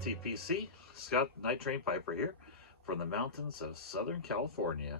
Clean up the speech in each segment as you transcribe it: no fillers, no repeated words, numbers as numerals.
TPC, Scott Night Train Piper here from the mountains of Southern California.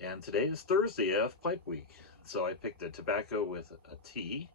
And today is Thursday of Pipe Week. So I picked a tobacco with a T,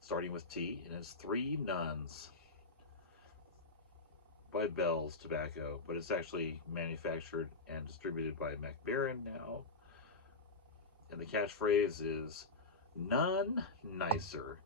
starting with T, and it's Three Nuns by Bell's Tobacco, but it's actually manufactured and distributed by MacBaron now. And the catchphrase is none nicer.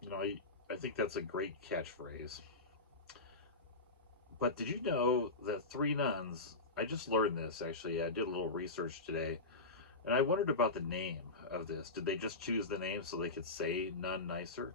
You know, I think that's a great catchphrase. But did you know that Three Nuns, I just learned this actually, I did a little research today, and I wondered about the name of this. Did they just choose the name so they could say none nicer?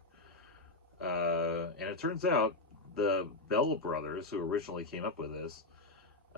And it turns out the Bell brothers, who originally came up with this,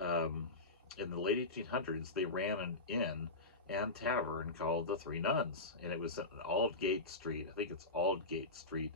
in the late 1800s, they ran an inn and tavern called the Three Nuns, and it was at Aldgate Street. I think it's Aldgate Street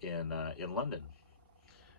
in London.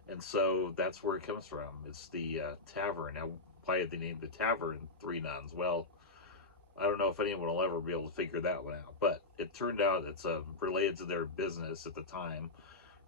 And so that's where it comes from. It's the tavern. Now, why did they name the tavern Three Nuns? Well, I don't know if anyone will ever be able to figure that one out. But it turned out it's related to their business at the time.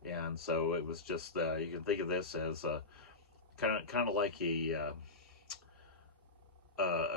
And so it was just, you can think of this as kind of like a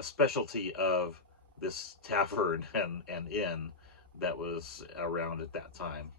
specialty of this tavern and inn that was around at that time.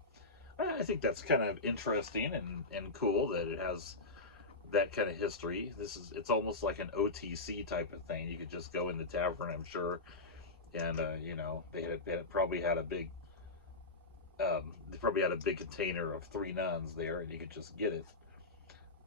I think that's kind of interesting and cool that it has that kind of history. It's almost like an OTC type of thing. You could just go in the tavern, I'm sure, and you know, they probably had a big container of Three Nuns there, and you could just get it.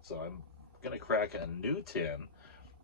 So I'm gonna crack a new tin.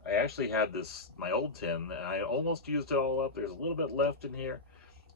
I actually had my old tin, and I almost used it all up. There's a little bit left in here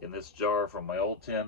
in this jar from my old tin.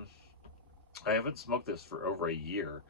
I haven't smoked this for over a year,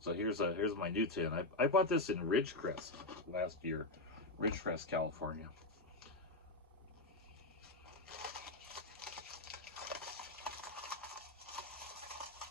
so here's my new tin. I bought this in Ridgecrest last year, Ridgecrest, California.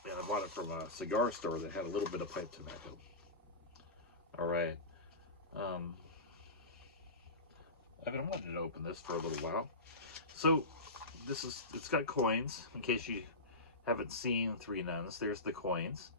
And I bought it from a cigar store that had a little bit of pipe tobacco. All right, I've been wanting to open this for a little while. So it's got coins in case you haven't seen Three Nuns. There's the coins,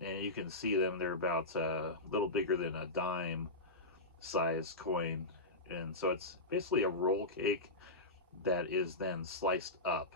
and you can see them. They're about a little bigger than a dime size coin, and so it's basically a roll cake that is then sliced up.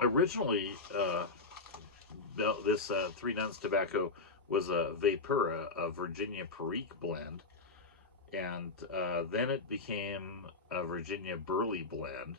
Originally, this Three Nuns tobacco was a Vapura, a Virginia Perique blend, and then it became a Virginia Burley blend.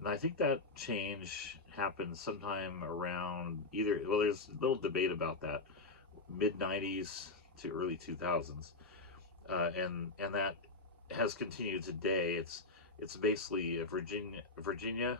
And I think that change happened sometime around there's a little debate about that, mid-90s to early 2000s. And that has continued today. It's basically a Virginia,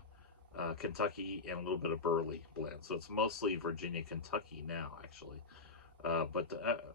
Kentucky, and a little bit of Burley blend. So it's mostly Virginia, Kentucky now, actually. But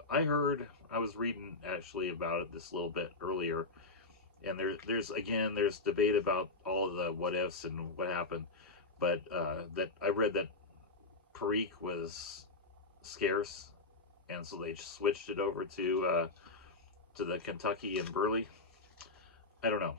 I was reading actually about it this little bit earlier, and there's debate about all of the what ifs and what happened, but that I read that Perique was scarce, and so they switched it over to the Kentucky and Burley. I don't know.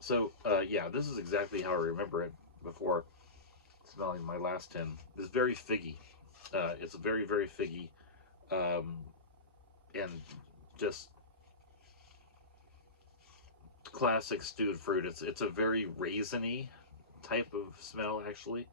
So yeah, this is exactly how I remember it before smelling my last tin. It's very figgy. It's very, very figgy, and just classic stewed fruit. It's a very raisiny type of smell, actually,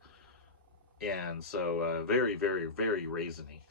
and so very, very, very raisiny.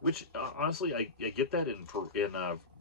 Which honestly, I get that in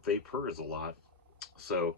Vapors a lot. So,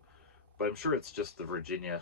but I'm sure it's just the Virginia.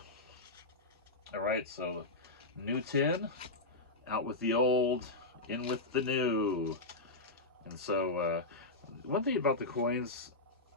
All right, so new tin, out with the old, in with the new. And so one thing about the coins,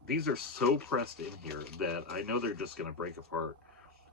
these are so pressed in here that I know they're just going to break apart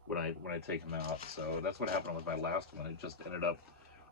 when I take them out. So that's what happened with my last one. It just ended up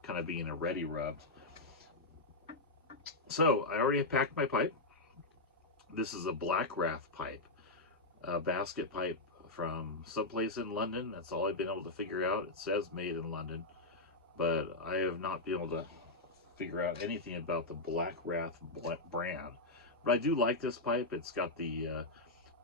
kind of being a ready rub. So I already have packed my pipe. This is a Black Wrath pipe, a basket pipe from someplace in London. That's all I've been able to figure out. It says made in London, but I have not been able to figure out anything about the Black Wrath brand. But I do like this pipe. It's got the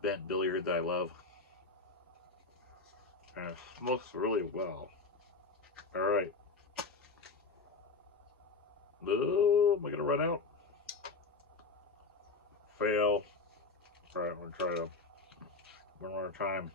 bent billiard that I love, and it smokes really well. All right, Oh, am I gonna run out? Fail. All right, we'll try to one more time.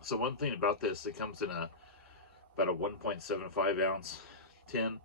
So one thing about this, it comes in about a 1.75 ounce tin,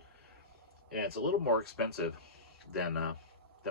and it's a little more expensive than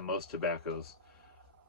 most tobaccos.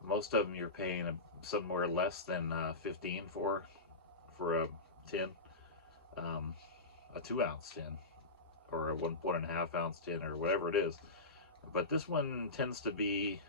Most of them you're paying somewhere less than 15 for a tin, a 2 ounce tin, or a 1.5 ounce tin, or whatever it is. But this one tends to be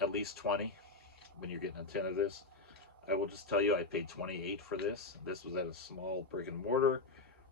at least 20 when you're getting a tin of this. I will just tell you, I paid 28 for this. This was at a small brick and mortar,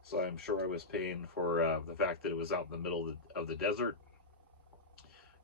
so I'm sure I was paying for the fact that it was out in the middle of the desert,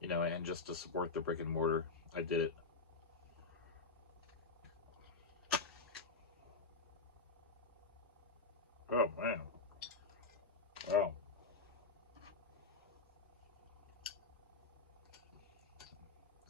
you know, and just to support the brick and mortar, I did it. Oh man, wow.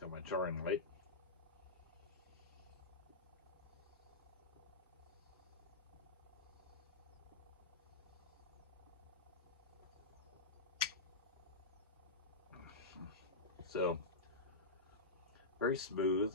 Got my jarring light. So very smooth.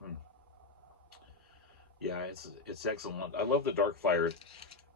Hmm. Yeah, it's excellent. I love the dark fired.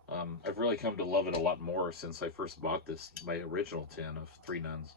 I've really come to love it a lot more since I first bought this, my original tin of 3 Nuns.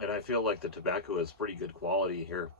And I feel like the tobacco is pretty good quality here.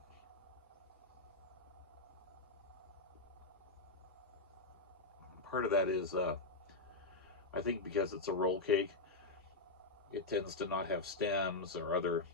Part of that is, I think because it's a roll cake, it tends to not have stems or other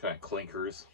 kind of clinkers.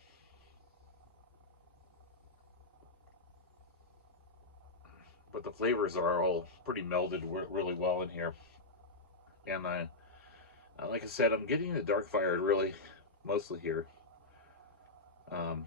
But the flavors are all pretty melded really well in here. And like I said, I'm getting the dark fired really mostly here. Um,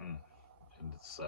and it's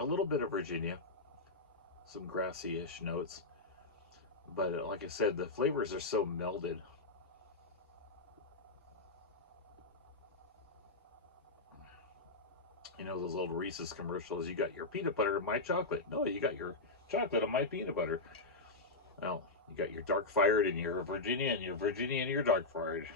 a little bit of Virginia, some grassy-ish notes. But like I said, the flavors are so melded. You know those old Reese's commercials, you got your peanut butter and my chocolate. No, you got your chocolate and my peanut butter. Well, you got your dark fired and your Virginia and your dark fired.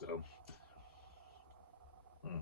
So, hmm.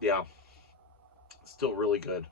Yeah, still really good.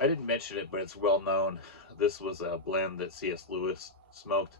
I didn't mention it, but it's well known. This was a blend that C.S. Lewis smoked,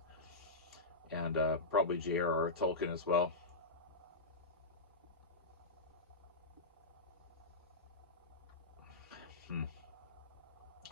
and probably J.R.R. Tolkien as well. Hmm.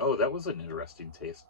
Oh, that was an interesting taste.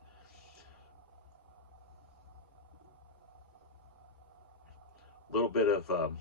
A little bit of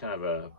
kind of a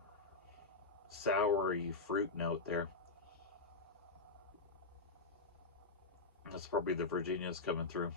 soury fruit note there. That's probably the Virginia's coming through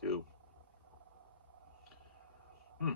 too. Hmm.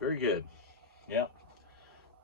Very good. Yeah,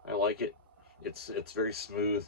I like it. It's very smooth.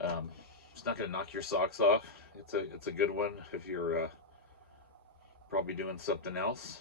Um, it's not going to knock your socks off. It's a good one if you're probably doing something else.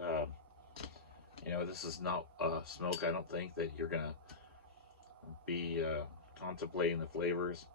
Uh, you know, this is not a smoke. I don't think that you're gonna be contemplating the flavors.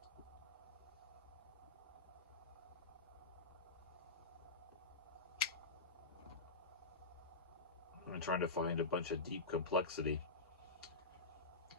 I'm trying to find a bunch of deep complexity.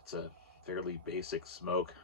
It's a fairly basic smoke.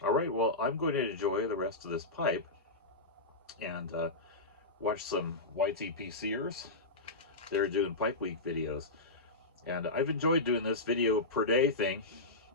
All right, well, I'm going to enjoy the rest of this pipe and watch some YTPCers. They're doing Pipe Week videos. And I've enjoyed doing this video per day thing,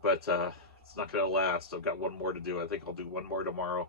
but it's not going to last. I've got one more to do. I think I'll do one more tomorrow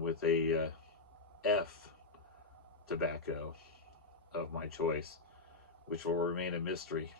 with a F tobacco of my choice, which will remain a mystery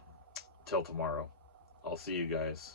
till tomorrow. I'll see you guys.